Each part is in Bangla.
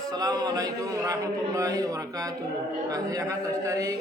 আসসালামু আলাইকুম রহমতুল্লাহি ওবরাকাতুহু। আজি ২৭ তারিখ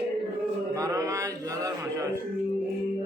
12 মাস 2025।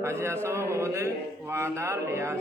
আজি আসব বহুদের ওয়াদার লিয়াজ।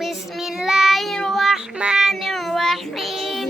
বিসমিল্লাহির রহমানির রহিম।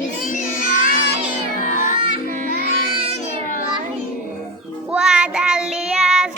ওয়াদার লিয়াজ।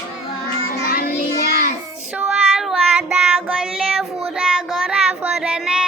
সোয়াল ওয়াদা করলে পুরা করা পড়ে না।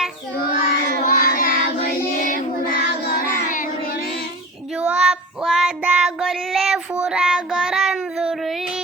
জবাব ওয়াদা করলে পুরা করান জরুরি।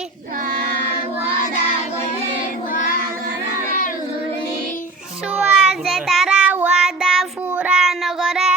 সোয়াল যে তারা ওয়াদা পুরা নকরে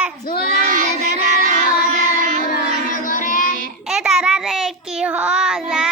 এ তারারে কি হলা।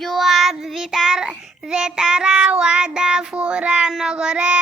জবাব যে তারা ওয়াদা পুরা নকরে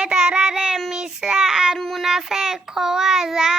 এ তারারে মিশা আর মুনাফিক হওয়া যা।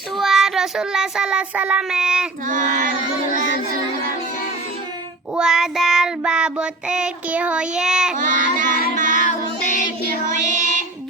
সুয়া রাসূলুল্লাহ সাল্লাল্লাহু আলাইহি সাল্লামে ওয়াদার বাবতে কি হয়ে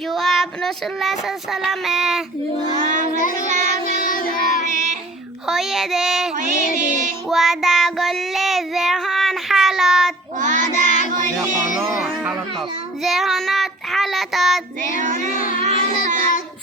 জবাব রাসূলুল্লাহ সাল্লাল্লাহু আলাইহি সাল্লামে হয়ে দে ওয়াদা করলে যেহন হালত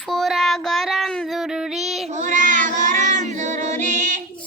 পুরা করন জরুরি।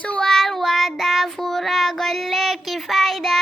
সোয়াল ওয়াদা পুরা করলে কি ফায়দা।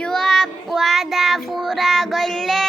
জবাব ওয়াদা পুরা করলে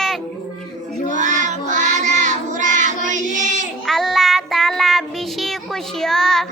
আল্লাহ তাআলা বেশি খুশি হয়।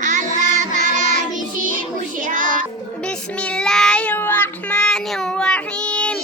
বিসমিল্লাহির রহমানির রহিম।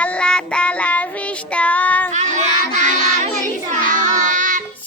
আল্লাহ তাআলা ফিরিস্তা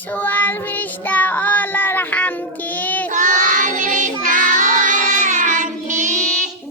সোয়াল ফিরিস্তা ওলার হাম কি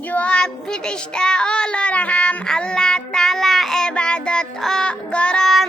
জবাব ফিরিস্তা ওলার হাম আল্লাহ তাআলা ইবাদত করন।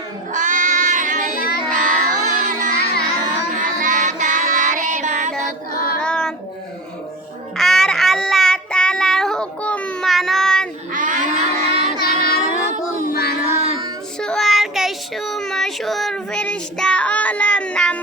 আর আল্লাহ তাআলার হুকুম মানন। সুয়াল কাইসু মশহুর ফেরেশতা ওলার নাম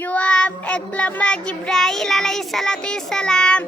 জবাব ১ নম্বর জিবরাইল আলাইহিস সালাতু ওয়াস সালাম।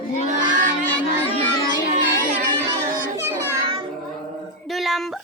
২ নম্বর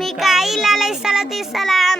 মিকাইল আলাইহিস সালাতু ওয়াস সালাম।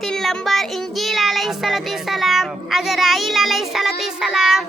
৩ নম্বর ইনজিল আলাইহিস সালাতু ওয়াস সালাম। আজরাইল আলাইহিস সালাতু ওয়াস সালাম।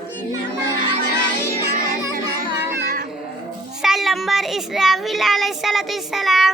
৪ নম্বর ইসরাফিল আলাইহিস সালাতু ওয়াস সালাম।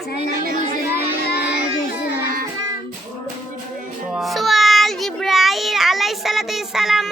সোয়াল জিবরাইল আলাইহিস সালাতু ওয়াস সালাম